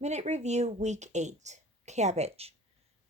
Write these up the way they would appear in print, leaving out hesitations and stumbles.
Minute Review Week 8, Cabbage,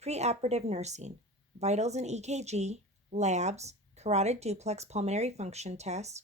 Preoperative Nursing, Vitals and EKG, Labs, Carotid Duplex Pulmonary Function Test,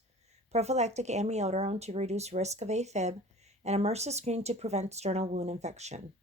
Prophylactic Amiodarone to reduce risk of AFib, and a MRSA screen to prevent sternal wound infection.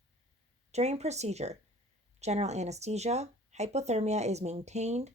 During procedure, general anesthesia, hypothermia is maintained,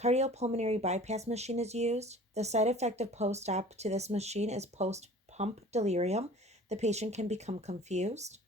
cardiopulmonary bypass machine is used. The side effect of post-op to this machine is post-pump delirium. The patient can become confused.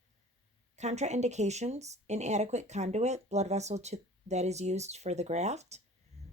Contraindications: inadequate conduit, blood vessel that is used for the graft,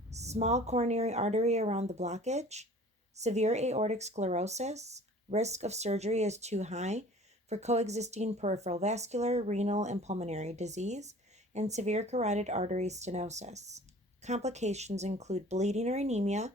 small coronary artery around the blockage, severe aortic sclerosis, risk of surgery is too high for coexisting peripheral vascular, renal, and pulmonary disease, and severe carotid artery stenosis. Complications include bleeding or anemia,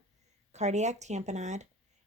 cardiac tamponade,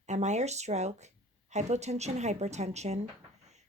MI or stroke, hypotension, hypertension,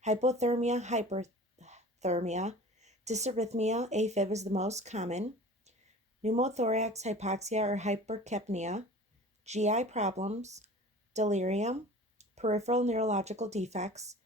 hypothermia, hyperthermia, dysarrhythmia, AFib is the most common, pneumothorax, hypoxia or hypercapnia, GI problems, delirium, peripheral neurological defects,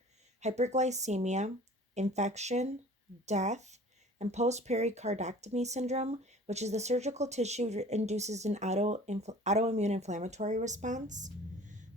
hyperglycemia, infection, death, and post-pericardectomy syndrome, which is the surgical tissue induces an autoimmune inflammatory response.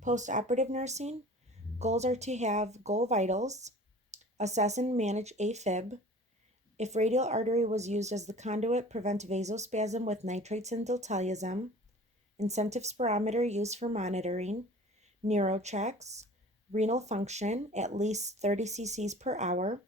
Post-operative nursing, goals are to have goal vitals, assess and manage AFib. If radial artery was used as the conduit, prevent vasospasm with nitrates and diltiazem. Incentive spirometer used for monitoring. Neurochecks. Renal function, at least 30 cc's per hour.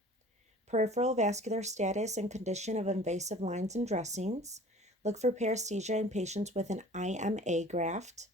Peripheral vascular status and condition of invasive lines and dressings. Look for paresthesia in patients with an IMA graft.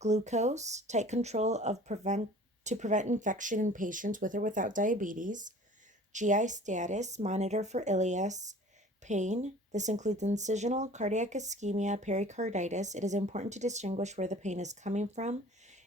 Glucose, tight control to prevent infection in patients with or without diabetes. GI status, monitor for ileus. Pain, this includes incisional, cardiac ischemia, pericarditis. It is important to distinguish where the pain is coming from.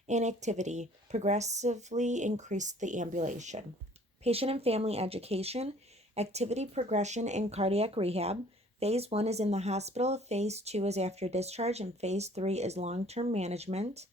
And activity, progressively increase the ambulation. Patient and family education, activity progression and cardiac rehab. Phase 1 is in the hospital, Phase 2 is after discharge, and Phase 3 is long-term management.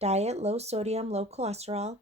Diet, low sodium, low cholesterol.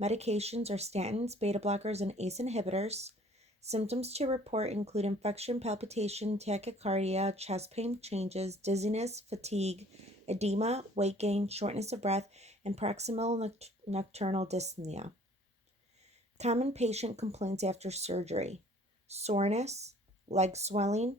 Medications are statins, beta blockers, and ACE inhibitors. Symptoms to report include infection, palpitation, tachycardia, chest pain changes, dizziness, fatigue, edema, weight gain, shortness of breath, and proximal nocturnal dyspnea. Common patient complaints after surgery: soreness, leg swelling,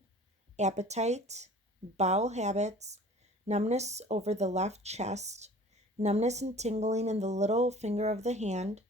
appetite, bowel habits, numbness over the left chest, numbness and tingling in the little finger of the hand,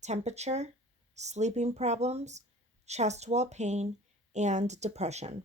temperature, sleeping problems, chest wall pain, and depression.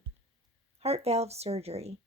Heart valve surgery.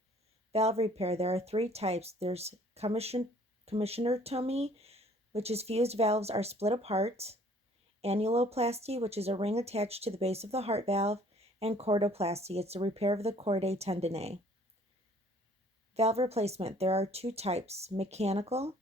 Valve repair. There are 3 types. There's commissurotomy, which is fused valves are split apart, annuloplasty, which is a ring attached to the base of the heart valve, and chordoplasty. It's the repair of the chordae tendineae. Valve replacement. There are 2 types. Mechanical.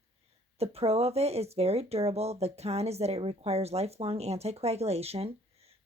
The pro of it is very durable. The con is that it requires lifelong anticoagulation.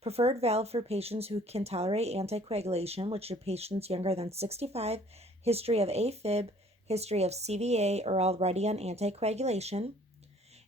Preferred valve for patients who can tolerate anticoagulation, which are patients younger than 65, history of AFib, history of CVA, or already on anticoagulation.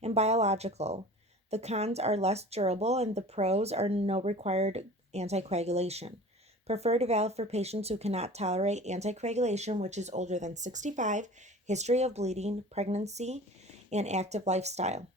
And biological. The cons are less durable, and the pros are no required anticoagulation. Preferred valve for patients who cannot tolerate anticoagulation, which is older than 65, history of bleeding, pregnancy, and active lifestyle.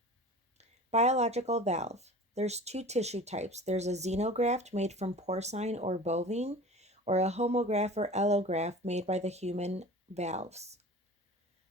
Biological valve. There's 2 tissue types. There's a xenograft made from porcine or bovine, or a homograft or allograft made by the human valves.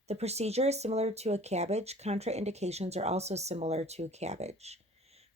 The procedure is similar to a cabbage. Contraindications are also similar to a cabbage.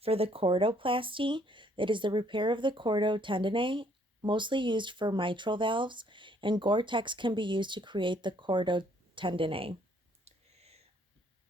For the chordoplasty, it is the repair of the chordae tendineae, mostly used for mitral valves, and Gore-Tex can be used to create the chordae tendineae.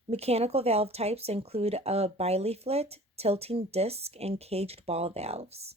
Mechanical valve types include a bileaflet, tilting disc, and caged ball valves.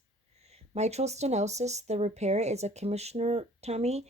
Mitral stenosis, the repair is a commissurotomy,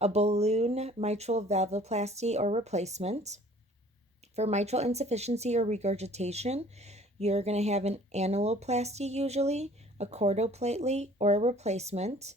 a balloon mitral valvoplasty or replacement. For mitral insufficiency or regurgitation, you're going to have an annuloplasty usually, a chordoplasty, or a replacement.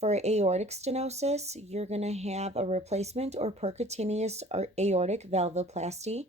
For aortic stenosis, you're going to have a replacement or percutaneous or aortic valvoplasty.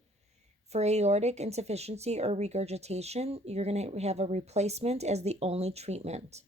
For aortic insufficiency or regurgitation, you're going to have a replacement as the only treatment.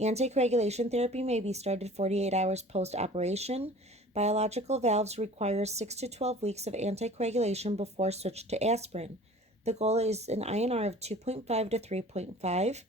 Anticoagulation therapy may be started 48 hours post-operation. Biological valves require 6 to 12 weeks of anticoagulation before switch to aspirin. The goal is an INR of 2.5 to 3.5.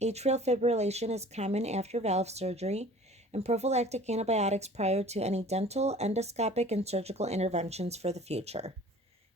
Atrial fibrillation is common after valve surgery, and prophylactic antibiotics prior to any dental, endoscopic, and surgical interventions for the future.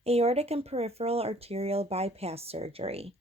Aortic and peripheral arterial bypass surgery.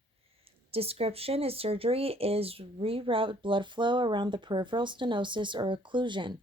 Description is surgery is reroute blood flow around the peripheral stenosis or occlusion.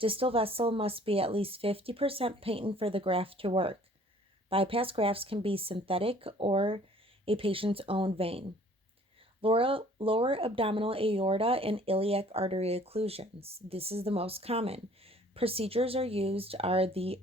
Distal vessel must be at least 50% patent for the graft to work. Bypass grafts can be synthetic or a patient's own vein. Lower abdominal aorta and iliac artery occlusions. This is the most common. Procedures are the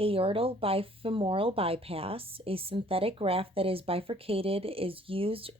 aortal bifemoral bypass. A synthetic graft that is bifurcated is used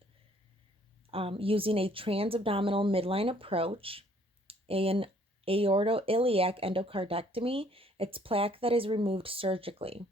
using a transabdominal midline approach. An aortoiliac endocardectomy. It's plaque that is removed surgically.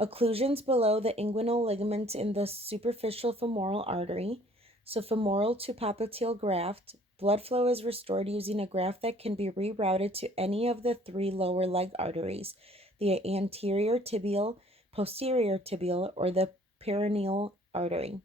Occlusions below the inguinal ligament in the superficial femoral artery. So femoral to popliteal graft. Blood flow is restored using a graft that can be rerouted to any of the 3 lower leg arteries, the anterior tibial, posterior tibial, or the peroneal artery.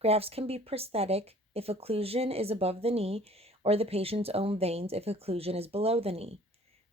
Grafts can be prosthetic if occlusion is above the knee, or the patient's own veins if occlusion is below the knee.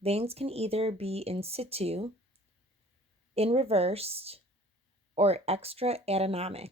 Veins can either be in situ, in reversed, or extra-autonomic.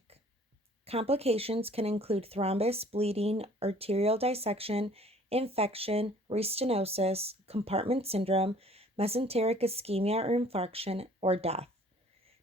Complications can include thrombus, bleeding, arterial dissection, infection, restenosis, compartment syndrome, mesenteric ischemia or infarction, or death.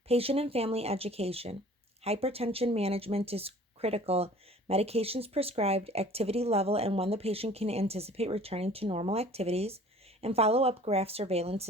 Patient and family education. Hypertension management is critical. Medications prescribed, activity level, and when the patient can anticipate returning to normal activities, and follow-up graft surveillance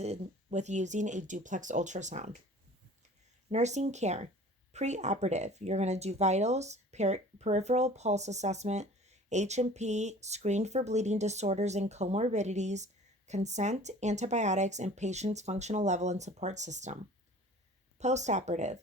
with using a duplex ultrasound. Nursing care. Preoperative. You're going to do vitals, peripheral pulse assessment, H&P, screen for bleeding disorders and comorbidities, consent, antibiotics, and patient's functional level and support system. Postoperative.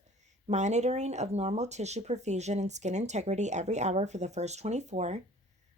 Monitoring of normal tissue perfusion and skin integrity every hour for the first 24.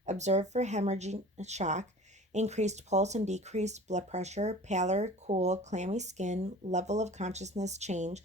Observe for hemorrhaging shock, increased pulse and decreased blood pressure, pallor, cool, clammy skin, level of consciousness change,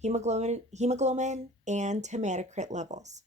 hemoglobin, and hematocrit levels.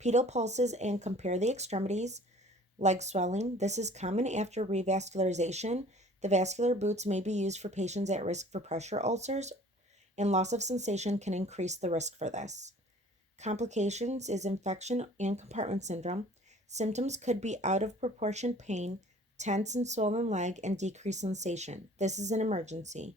Pedal pulses and compare the extremities. Leg swelling. This is common after revascularization. The vascular boots may be used for patients at risk for pressure ulcers, and loss of sensation can increase the risk for this. Complications is infection and compartment syndrome. Symptoms could be out of proportion pain, tense and swollen leg, and decreased sensation. This is an emergency.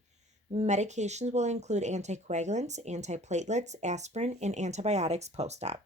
Medications will include anticoagulants, antiplatelets, aspirin, and antibiotics post-op.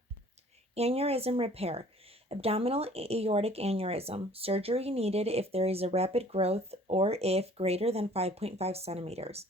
Aneurysm repair. Abdominal aortic aneurysm. Surgery needed if there is a rapid growth or if greater than 5.5 centimeters.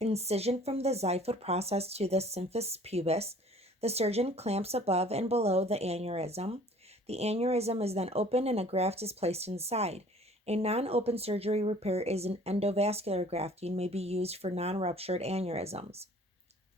Incision from the xiphoid process to the symphysis pubis. The surgeon clamps above and below the aneurysm. The aneurysm is then opened and a graft is placed inside. A non-open surgery repair is an endovascular grafting may be used for non-ruptured aneurysms.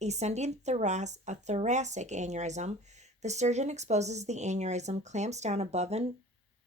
Ascending thoracic aneurysm. The surgeon exposes the aneurysm, clamps down above the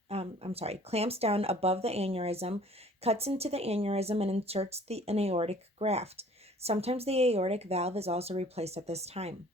aneurysm, cuts into the aneurysm, and inserts an aortic graft. Sometimes the aortic valve is also replaced at this time.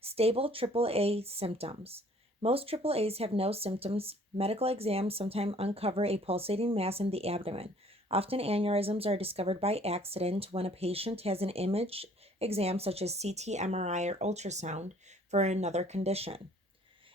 Stable AAA symptoms. Most AAAs have no symptoms. Medical exams sometimes uncover a pulsating mass in the abdomen. Often aneurysms are discovered by accident when a patient has an image exam such as CT, MRI, or ultrasound for another condition.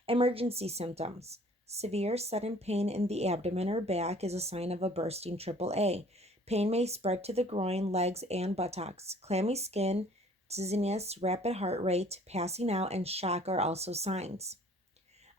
Emergency symptoms. Severe sudden pain in the abdomen or back is a sign of a bursting AAA. Pain may spread to the groin, legs, and buttocks. Clammy skin, dizziness, rapid heart rate, passing out, and shock are also signs.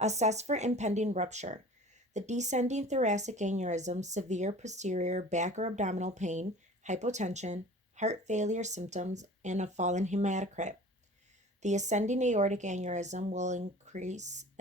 Assess for impending rupture. The descending thoracic aneurysm, severe posterior back or abdominal pain, hypotension, heart failure symptoms, and a fallen hematocrit. The ascending aortic aneurysm will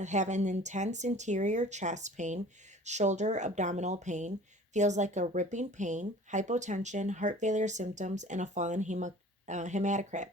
have an intense interior chest pain, shoulder, abdominal pain, feels like a ripping pain, hypotension, heart failure symptoms, and a fallen hematocrit.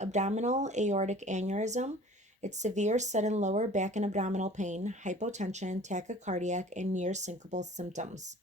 Abdominal aortic aneurysm. It's severe sudden lower back and abdominal pain, hypotension, tachycardiac, and near syncopal symptoms.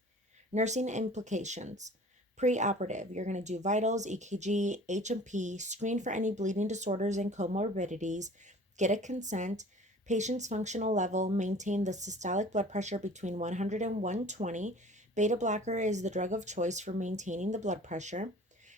Nursing implications. Preoperative, you're going to do vitals, EKG, H&P, screen for any bleeding disorders and comorbidities, get a consent, patient's functional level, maintain the systolic blood pressure between 100 and 120. Beta blocker is the drug of choice for maintaining the blood pressure.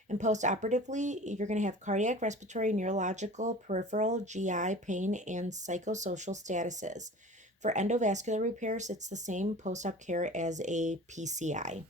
And postoperatively, you're going to have cardiac, respiratory, neurological, peripheral, GI, pain, and psychosocial statuses. For endovascular repairs, it's the same post-op care as a PCI.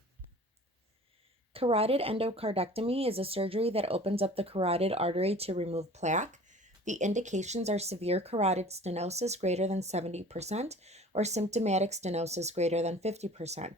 Carotid endocardectomy is a surgery that opens up the carotid artery to remove plaque. The indications are severe carotid stenosis greater than 70% or symptomatic stenosis greater than 50%.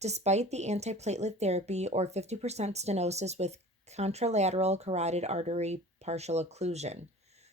Despite the antiplatelet therapy or 50% stenosis with contralateral carotid artery partial occlusion.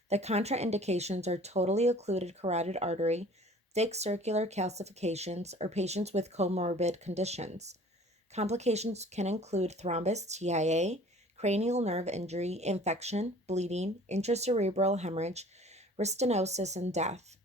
The contraindications are totally occluded carotid artery, thick circular calcifications, or patients with comorbid conditions. Complications can include thrombus, TIA, cranial nerve injury, infection, bleeding, intracerebral hemorrhage, restenosis, and death.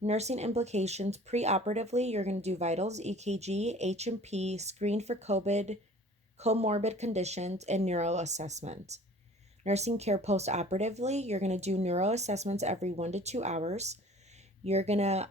Nursing implications. Preoperatively, you're going to do vitals, EKG, H&P, screen for comorbid conditions, and neuro assessment. Nursing care postoperatively, you're going to do neuro assessments every 1 to 2 hours. You're going to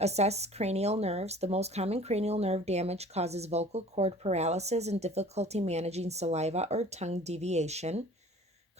assess cranial nerves. The most common cranial nerve damage causes vocal cord paralysis and difficulty managing saliva or tongue deviation.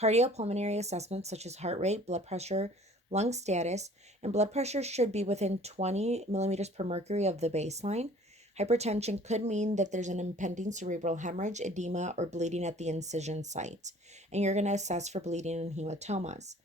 Cardiopulmonary assessments such as heart rate, blood pressure, lung status, and blood pressure should be within 20 millimeters per mercury of the baseline. Hypertension could mean that there's an impending cerebral hemorrhage, edema, or bleeding at the incision site. And you're going to assess for bleeding and hematomas.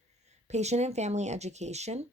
Patient and family education.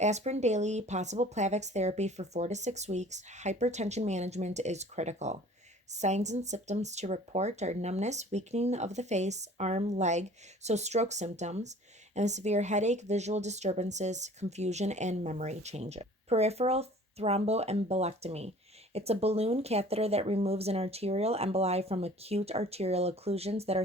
Aspirin daily, possible Plavix therapy for 4 to 6 weeks. Hypertension management is critical. Signs and symptoms to report are numbness, weakening of the face, arm, leg, so stroke symptoms, and severe headache, visual disturbances, confusion, and memory changes. Peripheral thromboembolectomy. It's a balloon catheter that removes an arterial emboli from acute arterial occlusions that are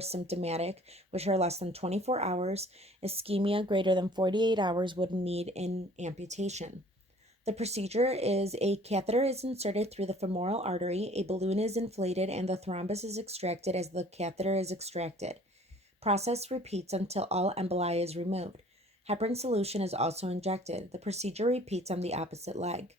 symptomatic, which are less than 24 hours. Ischemia greater than 48 hours would need an amputation. The procedure is a catheter is inserted through the femoral artery, a balloon is inflated, and the thrombus is extracted as the catheter is extracted. Process repeats until all emboli is removed. Heparin solution is also injected. The procedure repeats on the opposite leg.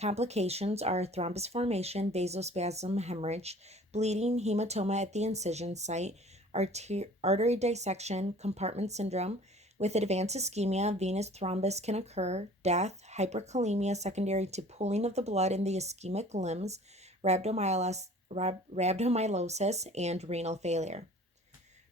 Complications are thrombus formation, vasospasm, hemorrhage, bleeding, hematoma at the incision site, artery dissection, compartment syndrome. With advanced ischemia, venous thrombus can occur, death, hyperkalemia secondary to pooling of the blood in the ischemic limbs, rhabdomyolysis, and renal failure.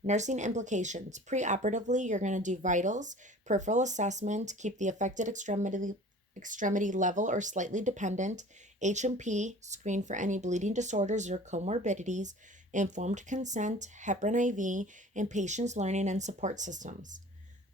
Nursing implications. Preoperatively, you're going to do vitals, peripheral assessment, keep the affected extremity level or slightly dependent, H&P, screen for any bleeding disorders or comorbidities, informed consent, heparin IV, and patient's learning and support systems.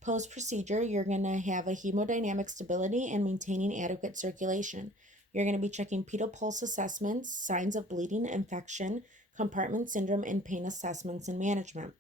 Post-procedure, you're going to have a hemodynamic stability and maintaining adequate circulation. You're going to be checking pedal pulse assessments, signs of bleeding, infection, compartment syndrome, and pain assessments and management.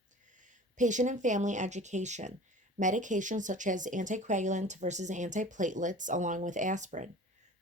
Patient and family education. Medications such as anticoagulant versus antiplatelets along with aspirin.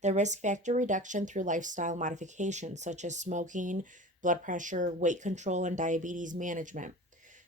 The risk factor reduction through lifestyle modifications such as smoking, blood pressure, weight control, and diabetes management.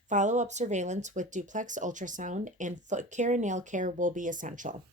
Follow-up surveillance with duplex ultrasound and foot care and nail care will be essential.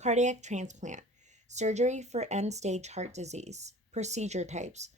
Cardiac transplant. Surgery for end-stage heart disease. Procedure types.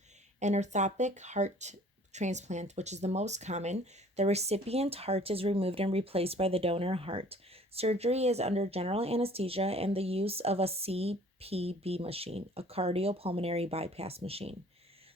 An orthopic heart transplant, which is the most common. The recipient heart is removed and replaced by the donor heart. Surgery is under general anesthesia and the use of a CPB machine, a cardiopulmonary bypass machine.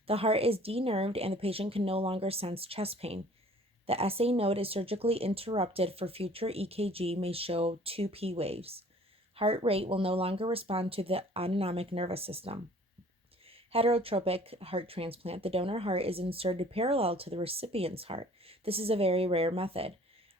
The heart is denerved and the patient can no longer sense chest pain. The SA node is surgically interrupted for future EKG may show 2P waves. Heart rate will no longer respond to the autonomic nervous system. Heterotropic heart transplant. The donor heart is inserted parallel to the recipient's heart. This is a very rare method.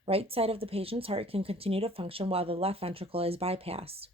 Right side of the patient's heart can continue to function while the left ventricle is bypassed.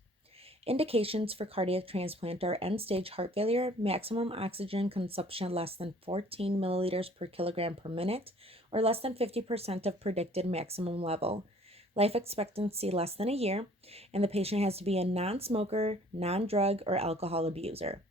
Indications for cardiac transplant are end-stage heart failure, maximum oxygen consumption less than 14 milliliters per kilogram per minute, or less than 50% of predicted maximum level, life expectancy less than a year, and the patient has to be a non-smoker, non-drug, or alcohol abuser.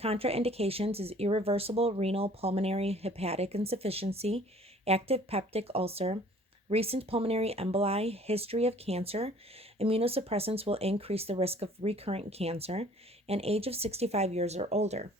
Contraindications is irreversible renal, pulmonary, hepatic insufficiency, active peptic ulcer, recent pulmonary emboli, history of cancer. Immunosuppressants will increase the risk of recurrent cancer, and age of 65 years or older.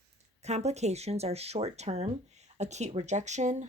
Complications are short term, acute rejection,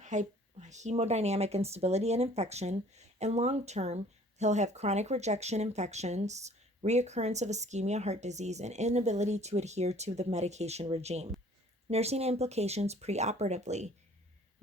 hemodynamic instability and infection, and long term, he'll have chronic rejection infections, reoccurrence of ischemia heart disease, and inability to adhere to the medication regime. Nursing implications preoperatively.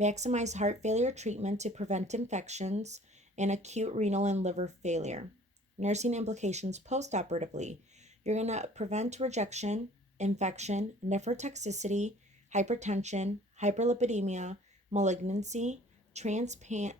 Maximize heart failure treatment to prevent infections and acute renal and liver failure. Nursing implications postoperatively. You're going to prevent rejection, infection, nephrotoxicity, hypertension, hyperlipidemia, malignancy, transplant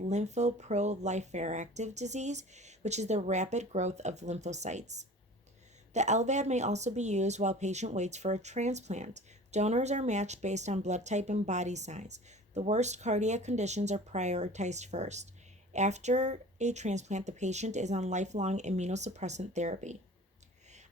lymphoproliferative disease, which is the rapid growth of lymphocytes. The LVAD may also be used while patient waits for a transplant. Donors are matched based on blood type and body size. The worst cardiac conditions are prioritized first. After a transplant, the patient is on lifelong immunosuppressant therapy.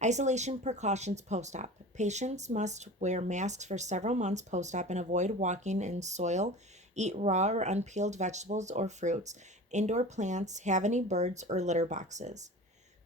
Isolation precautions post-op. Patients must wear masks for several months post-op and avoid walking in soil, eat raw or unpeeled vegetables or fruits, indoor plants, have any birds or litter boxes.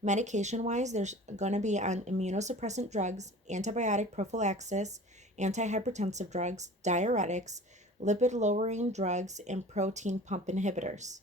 Medication-wise, there's going to be on immunosuppressant drugs, antibiotic prophylaxis, antihypertensive drugs, diuretics, lipid-lowering drugs, and proton pump inhibitors.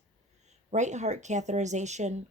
Right heart catheterization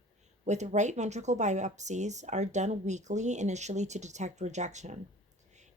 with right ventricle biopsies are done weekly initially to detect rejection.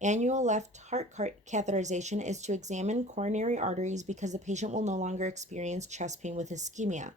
Annual left heart catheterization is to examine coronary arteries because the patient will no longer experience chest pain with ischemia.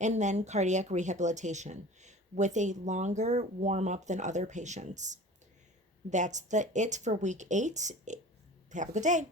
And then cardiac rehabilitation with a longer warm up than other patients. That's it for week 8. Have a good day.